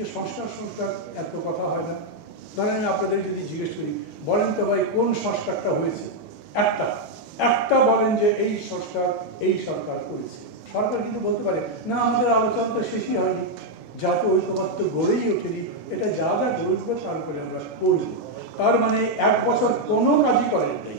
যে সংস্কার সংস্কার এত কথা হয় না, ধরেন আমি আপনাদের যদি জিজ্ঞেস করি, বলেন তো ভাই কোন সংস্কারটা হয়েছে? একটা একটা বলেন যে এই সংস্কার এই সরকার করেছে। সরকার কিন্তু বলতে পারে না, আমাদের আলোচনা তো শেষই হয়নি, যাতে ঐক্যমত্য গড়েই ওঠেনি, এটা যা যা গড়বে তারপরে আমরা করব। তার মানে 1 বছর কোনো কাজই করেন নাই।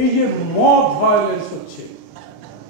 এই যে মব ভায়োলেন্স হচ্ছে,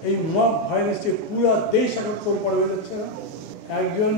এই মব ভায়োলেন্সে পুরো দেশ এখন তোলপাড় হয়ে যাচ্ছে না। একজন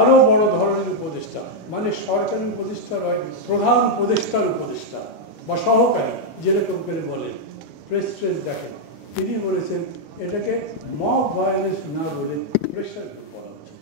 আরো বড় ধরনের উপদেষ্টা, মানে সরকারি উপদেষ্টা নয়, প্রধান উপদেষ্টার উপদেষ্টা বা সহকারী যেরকম করে বলেন, প্রেস দেখেন, তিনি বলেছেন এটাকে মব ভায়োলেন্স না বলে প্রেশার গ্রুপ বলা উচিত।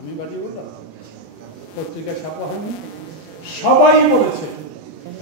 আমি বাড়ি বললাম, পত্রিকা ছাপা হয়নি, সবাই বলেছে।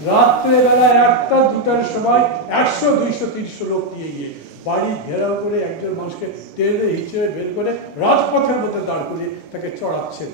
রাত্রেবেলা 1টা 2টার সময় 100, 200, 300 লোক নিয়ে গিয়ে বাড়ি ঘেরাও করে একজন মানুষকে টেনে হিচড়ে বের করে রাজপথের মধ্যে দাঁড় করে তাকে চড়াচ্ছেন,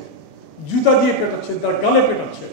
জুতা দিয়ে পেটাচ্ছেন, তার গালে পেটাচ্ছেন।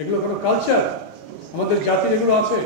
এগুলো কোনো কালচার? আমাদের জাতির এগুলো আছে?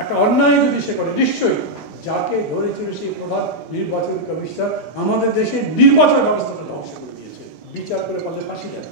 একটা অন্যায় যদি সে করে, নিশ্চয়ই যাকে ধরেছিল সেই প্রধান নির্বাচন কমিশনার আমাদের দেশের নির্বাচন ব্যবস্থাটা ধ্বংস করে দিয়েছে। বিচার করে পারলে ফাঁসি দেয়,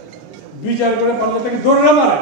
বিচার করে পারলে তাকে দৌড়ে মারে,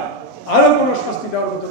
আরো কোনো শাস্তি দেওয়ার মতো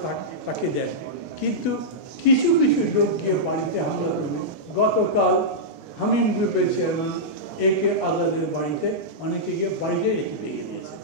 তাকে দেয়। কিন্তু কিছু কিছু লোক গিয়ে বাড়িতে হামলা করবে। গতকাল হামিম গ্রুপের চেয়ারম্যান AK আজাদের বাড়িতে অনেকে গিয়ে বাইরে রেখে ভেঙে দিয়েছে,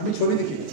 আমি ছবি দেখিনি।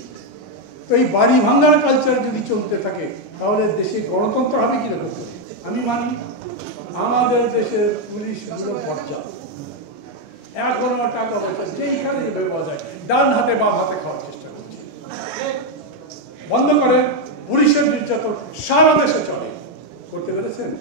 তো এই বাড়ি ভাঙার কালচার যদি চলতে থাকে তাহলে দেশে গণতন্ত্র হবে কিরকম? আমি মানি আমাদের দেশের পুলিশগুলো পর্যাপ্ত, এখনো টাকা পয়সা যেইখানে পাওয়া যায় ডান হাতে বাম হাতে খাওয়ার চেষ্টা করছে। বন্ধ করেন, পুলিশের নির্যাতন সারা দেশে চলে। করতে পেরেছেন?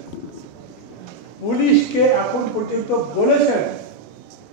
পুলিশকে এখন পর্যন্ত বলেছেন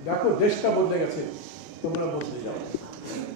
দেখো দেশটা বদলে গেছে, তোমরা বদলে যাও,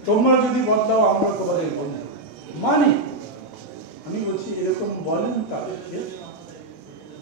তোমরা যদি বদলাও আমরা তোমাদের বন্ধু। মানি, আমি বলছি এরকম বলেন তাদেরকে।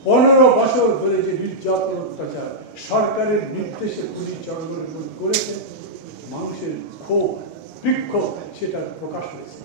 15 বছর ধরে যে নির্যাতন অত্যাচার সরকারের নির্দেশে পুলিশ জনগণের উপর করেছে, মানুষের ক্ষোভ বিক্ষোভ সেটা প্রকাশ হয়েছে।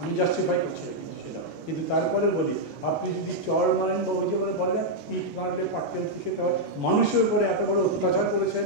আমি জাস্টিফাই করছি সেটা, কিন্তু তারপরে বলি আপনি যদি চর মারেন বা ওই যে বলে ইট মারলে পাটকেল খেতে হয়, মানুষের উপরে এত বড় অত্যাচার করেছে,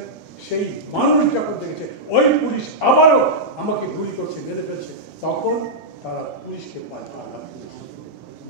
সেই মানুষ যখন দেখেছে ওই পুলিশ আবারও আমাকে গুলি করছে, মেরে ফেলছে, তখন তারা পুলিশকে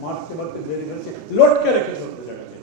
মারতে মারতে বেড়ে ফেলছে, লটকে রেখে চলতে জায়গাতে।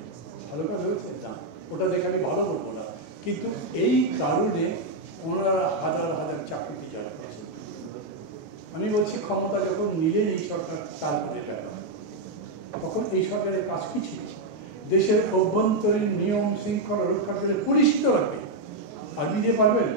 ভালো কাজ হয়েছে না, ওটা দেখে আমি ভালো বলবো না, কিন্তু এই কারণে ওনারা হাজার হাজার চাকরিতে যারা করেছে। আমি বলছি ক্ষমতা যখন নিলেন এই সরকার, তারপরে তখন এই সরকারের কাজ কি ছিল? দেশের অভ্যন্তরীণ নিয়ম শৃঙ্খলা রক্ষা করে পুলিশ তো রাখবে। আর্মি দিয়ে পারবেন?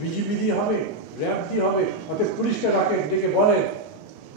বিজিবি দিয়ে হবে, র্যাব দিয়ে হবে? অর্থাৎ পুলিশকে রাখে, ডেকে বলেন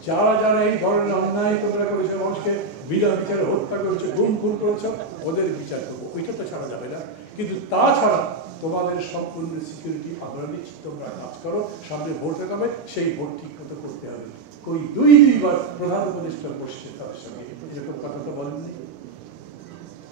যারা যারা এই ধরনের অন্যায় তোমরা করেছে, মানুষকে বিনা বিচারে হত্যা করেছে, গুম খুন করেছ, ওদের বিচার করবো। ওইটা তো ছাড়া যাবে না। কিন্তু তাছাড়া তোমাদের সম্পূর্ণ সিকিউরিটি আমরা নিচ্ছি, তোমরা কাজ করো, সামনে ভোট হতে হবে, সেই ভোট ঠিক মতো করতে হবে। ওই দুইবার প্রধান উপদেষ্টা বসছে তার সঙ্গে, এরকম কথা তো বলেননি।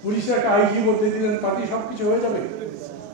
পুলিশের একটা IG বলতে দিলেন, তাতেই সবকিছু হয়ে যাবে?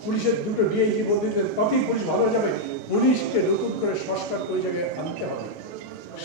পুলিশের 2টো DIG বলতে দিলেন, তাতেই পুলিশ ভালো হয়ে যাবে? পুলিশকে নতুন করে সংস্কার করে জায়গায় আনতে হবে।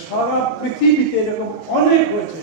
সারা পৃথিবীতে এরকম অনেক হয়েছে,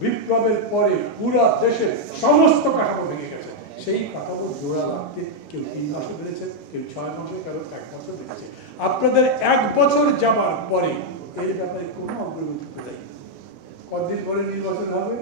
বিপ্লবের পরে পুরা দেশের সমস্ত কাঠামো ভেঙে গেছে। সেই কাঠামো জোড়া লাগতে কেউ 3 মাসে বেড়েছে, কেউ 6 মাসে, কেউ 1 বছর বেড়েছে। আপনাদের 1 বছর যাবার পরে এই ব্যাপারে কোনো অগ্রগতি নেই। কতদিন পরে নির্বাচন হবে?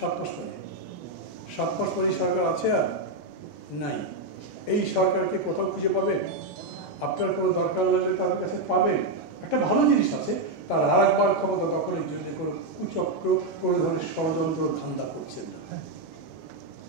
7 মাস পরে। 7 মাস পরে সরকার আছে আর নাই। এই সরকারকে কোথাও খুঁজে পাবেন? আপনার কোনো দরকার লাগলে তাদের কাছে পাবেন। একটা ভালো জিনিস আছে, তার আরেকবার ক্ষমতা দখলের জন্য কোনো কুচক্র, কোনো ধরনের ষড়যন্ত্র ধান্দা করছেন না।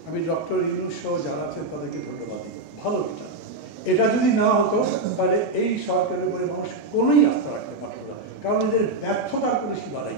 আমি ডক্টর ইউনূস সহ যারা আছেন তাদেরকে ধন্যবাদ দিব, ভালো এটা। এটা যদি না হতো তাহলে এই সরকারের উপরে মানুষ কোনোই আস্থা রাখতে পারত না, কারণ এদের ব্যর্থতার কোনো সীমা নেই।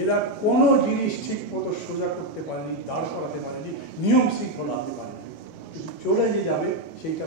এরা কোনো জিনিস ঠিক মতো সোজা করতে পারেনি, দাঁড় করাতে পারেনি, নিয়ম শৃঙ্খলা আনতে পারেনি। কিন্তু চলে যে যাবে সেইটা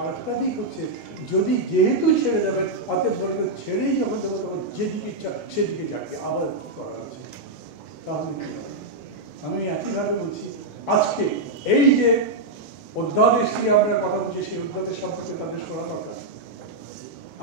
আরেকটা দিক হচ্ছে, যদি যেহেতু ছেড়ে যাবে, হাতে ধরে ছেড়েই যখন দেবো তখন যেদিকে ইচ্ছা সেদিকে যাকে আবার করা হচ্ছে, তাহলে কি হবে? আমি একইভাবে বলছি, আজকে এই যে অধ্যাদেশ নিয়ে আমরা কথা বলছি, সেই অধ্যাদেশ সম্পর্কে তাদের শোনা দরকার।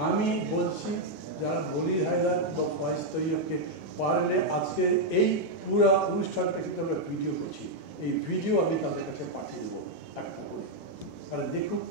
আমি বলছি যারা বলির হায়দার বা ফয়েজ তৈয়বকে পারলে আজকে এই পুরো অনুষ্ঠানটা কিন্তু আমরা ভিডিও করছি, এই ভিডিও আমি তাদের কাছে পাঠিয়ে দেবো একটা করে, তারা দেখুক,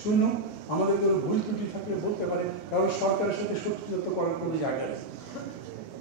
শুনুক, আমাদের কোনো ভুল ত্রুটি থাকলে বলতে পারে, কারণ সরকারের সাথে শত্রুতা করার কোনো জায়গা নেই।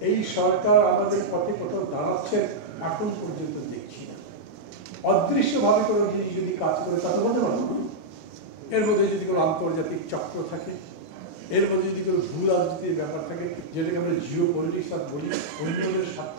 এই সরকার আমাদের পথে কোথাও দাঁড়াচ্ছে এখন পর্যন্ত দেখছি না। অদৃশ্যভাবে কোনো জিনিস যদি কাজ করে তা তো বলতে পারবো না। এর মধ্যে যদি কোনো আন্তর্জাতিক চক্র থাকে, এর মধ্যে যদি কোনো ভূ রাজনীতির ব্যাপার থাকে, যেটাকে আমরা জিও পলিটিক্স বলি, অন্যদের স্বার্থ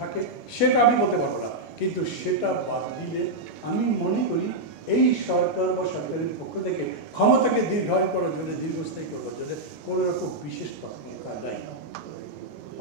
থাকে, সেটা আমি বলতে পারবো না। কিন্তু সেটা বাদ দিলে আমি মনে করি এই সরকার বা সরকারের পক্ষ থেকে ক্ষমতাকে দীর্ঘায়ু করার জন্য, দীর্ঘস্থায়ী করার জন্য কোনো রকম বিশেষ প্রাথমিকতা নাই।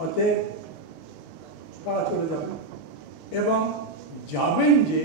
অতএব তারা চলে যাবেন এবং যাবেন যে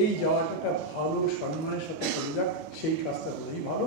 এই যাওয়াটা একটা ভালো সম্মানের সাথে চলে যাক, সেই কাজটা হলেই ভালো।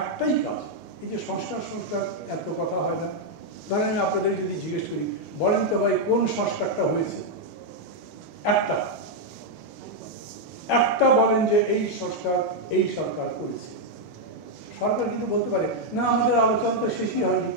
একটাই কাজ, এই যে সংস্কার এত কথা হয় না। ধরেন আমি আপনাদের যদি জিজ্ঞেস করি, বলেন তো ভাই কোন সংস্কারটা হয়েছে? একটা বলেন যে এই সংস্কার এই সরকার করেছে। সরকার কিন্তু বলতে পারে না, আমাদের আলোচনা তো শেষই হয়নি,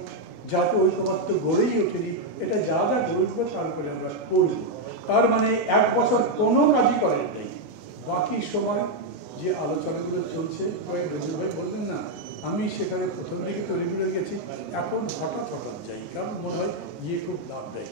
জাতীয় ঐক্যমত্য গড়েই ওঠেনি, এটা যা যা গড়বে তারপরে আমরা করব। তার মানে 1 বছর কোনো কাজই করেন নাই। বাকি সময় যে আলোচনাগুলো চলছে, ভাই বলবেন না, আমি সেখানে প্রথম দিকে তো রেগুলার গেছি, এখন হঠাৎ যাই, কারণ মনে হয় গিয়ে খুব লাভ দেয়।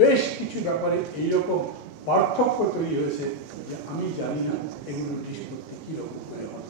বেশ কিছু ব্যাপারে এইরকম পার্থক্য তৈরি হয়েছে যে আমি জানি না এগুলো নিষ্পত্তি কীরকম করে হয়।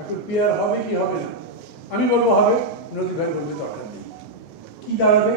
এখন পিয়ার হবে কি হবে না, আমি বলবো হবে, নদী ভাই বলবে দরকার নেই। কি দাঁড়াবে?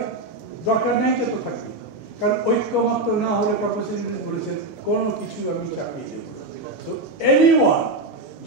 দরকার নেই তো থাকবে, কারণ ঐক্যমত্য না হলে প্রফেসর বলেছেন কোনো কিছু আমি চাকরি দেব। তো এনিওয়ান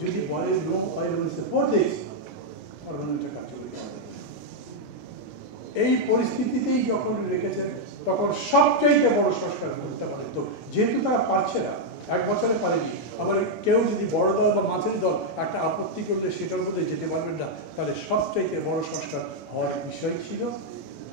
যদি বলে no I will support this, পার্লামেন্টের কাজ চলে যাবে। এই পরিস্থিতিতেই যখন রেখেছেন তখন সবচাইতে বড় সংস্কার করতে পারে। তো যেহেতু তারা পারছে না, 1 বছরে পারেনি, আবার কেউ যদি বড় দল বা মাঝের দল একটা আপত্তি করলে সেটার মধ্যে যেতে পারবেন না, তাহলে সবচাইতে বড় সংস্কার হওয়ার বিষয় ছিল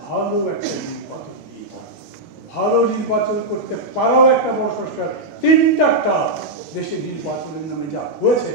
ভালো একটা নির্বাচন দিয়ে, ভালো নির্বাচন করতে পারাও একটা বড় সংস্কার। 3টা টার্ম দেশে নির্বাচনের নামে যা হয়েছে,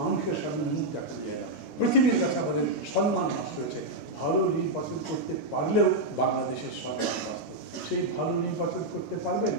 মানুষের সামনে মুখ দেখা যায় না, পৃথিবীর কাছে আমাদের সম্মান নষ্ট হয়েছে। ভালো নির্বাচন করতে পারলেও বাংলাদেশের সম্মান নষ্ট। সেই ভালো নির্বাচন করতে পারবেন?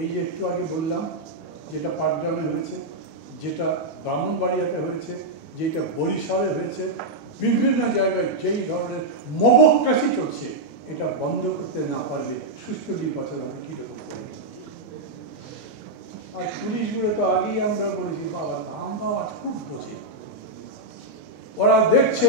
এই যে একটু আগে বললাম, যেটা পাটগ্রামে হয়েছে, যেটা ব্রাহ্মণবাড়িয়াতে হয়েছে, যেটা বরিশালে হয়েছে, বিভিন্ন জায়গায় যেই ধরনের মবক্রাসি চলছে, এটা বন্ধ করতে না পারলে সুষ্ঠু নির্বাচন আমি কিরকম করি। আর পুলিশগুলো তো আগেই আমরা বলেছি, বাবা দাম আজ খুব বোঝে, ওরা দেখছে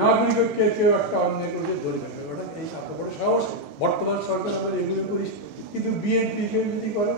নাগরিককে কেউ একটা অন্যায় করে ধরে নেবে, ওটা এই এত বড় সাহস বর্তমান সরকার আবার এগুলো করিস। কিন্তু বিএনপি কেউ যদি করে,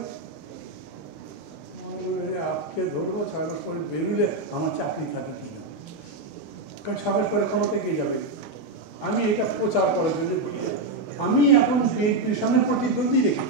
আজকে ধরবো 6 মাস পরে বেরুলে আমার চাকরি থাকে কিনা, কারণ 6 মাস পরে ক্ষমতা কে যাবে। আমি এটা প্রচার করার জন্য বলি, আমি এখন বিএনপির সামনে প্রতিদ্বন্দ্বী রেখে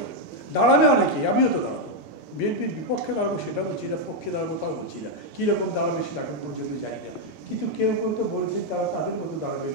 দাঁড়াবে অনেকে, আমিও তো দাঁড়াবো, বিএনপির বিপক্ষে দাঁড়াবো সেটা বলছি না, পক্ষে দাঁড়াবো তাও বলছি না, কীরকম দাঁড়াবে সেটা এখন পর্যন্ত জানি না। কিন্তু কেউ তো বলছে তারা তাদের মতো দাঁড়াবে,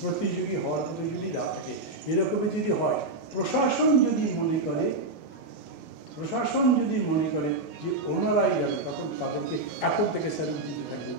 প্রতিযোগী হওয়ার মতো যদি না থাকে। এরকমই যদি হয়, প্রশাসন যদি মনে করে যে ওনারাই যাবে, তখন তাদেরকে এখন থেকে স্যালুট দিতে থাকবে।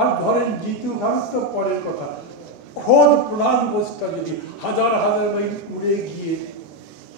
আর ধরেন জিতু ভারত তো পরের কথা, খোদ প্রধান উপদেষ্টা যদি হাজার মাইল উড়ে গিয়ে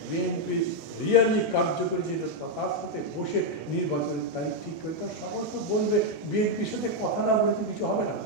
বিএনপির রিয়ালি কার্যকরী যেটা তার সাথে বসে নির্বাচনের তারিখ ঠিক করে, তার সমস্ত বলবে বিএনপির সাথে কথা না বলে কিছু হবে না।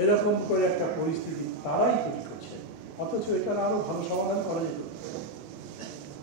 এরকম করে একটা পরিস্থিতি তারাই তৈরি করছে, অথচ এটার আরো ভালো সমাধান করা যেত।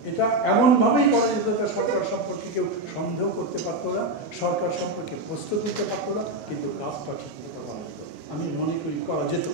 এটা এমনভাবেই করা যেত যে সরকার সম্পর্কে কেউ সন্দেহ করতে পারতো না, সরকার সম্পর্কে প্রস্তুত নিতে পারতো না, কিন্তু কাজটা ঠিক করা যেত, আমি মনে করি করা যেত।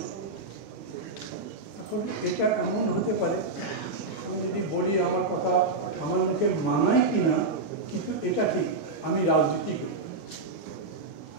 এখন এটা এমন হতে পারে, যদি বলি আমার কথা আমার মুখে মানায় কিনা, কিন্তু এটা ঠিক, আমি রাজনীতি করি,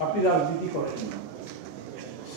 আপনি রাজনীতি করেন না।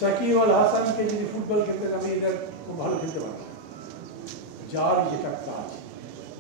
সাকিব আল হাসানকে যদি ফুটবল খেলতেন, আমি এটা খুব ভালো খেলতে পারতাম। যার যেটা কাজ,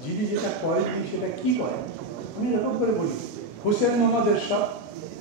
যিনি যেটা করেন সেটা কি করেন, আমি এরকম করে বলি। হোসেন মোহাম্মদ এরশাদ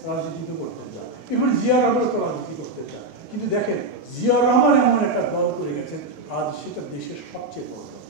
রাজনীতি তো করতে চান, এবার জিয়া রহমান তো রাজনীতি করতে চান, কিন্তু দেখেন জিয়া রহমান এমন একটা দল করে গেছেন, আজ সেটা দেশের সবচেয়ে বড় দল।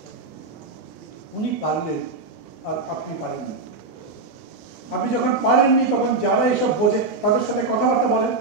উনি পারলেন আর আপনি পারেননি। আপনি যখন পারেননি তখন যারা এসব বোঝে তাদের সাথে কথাবার্তা বলেন,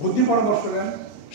বুদ্ধি পরামর্শ নেন,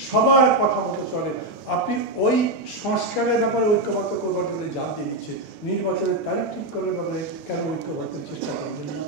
সবার কথা মতো চলে। আপনি ওই সংস্কারের ব্যাপারে ঐক্যবদ্ধ করবার জন্য যা দিয়ে দিচ্ছে, নির্বাচনের তারিখ ঠিক করার ব্যাপারে কেন ঐক্যবদ্ধের চেষ্টা করবেন না?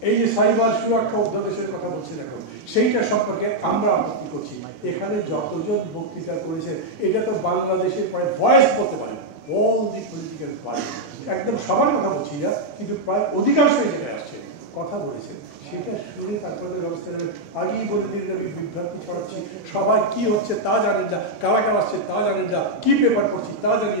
এই যে সাইবার সুরক্ষা অধ্যাদেশের কথা বলছেন এখন, সেইটা সম্পর্কে আমরা আপত্তি করছি। এখানে যতজন বক্তৃতা করেছে, এটা তো বাংলাদেশের প্রায় ভয়েস করতে পারে অল দি পলিটিক্যাল পার্টি, একদম সবার কথা বলছি না, কিন্তু প্রায় অধিকাংশই যেটা আসছে কথা বলেছেন, সেটা শুনে তারপরে ব্যবস্থা নেবেন। আগেই বলে দিন আমি বিভ্রান্তি ছড়াচ্ছি, সবাই কি হচ্ছে তা জানেন না, কারা কারা আসছে তা জানেন না, কি পেপার পড়ছি তা জানি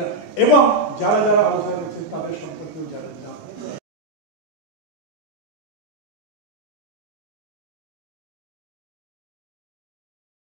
না, এবং যারা যারা আলোচনা করছেন তাদের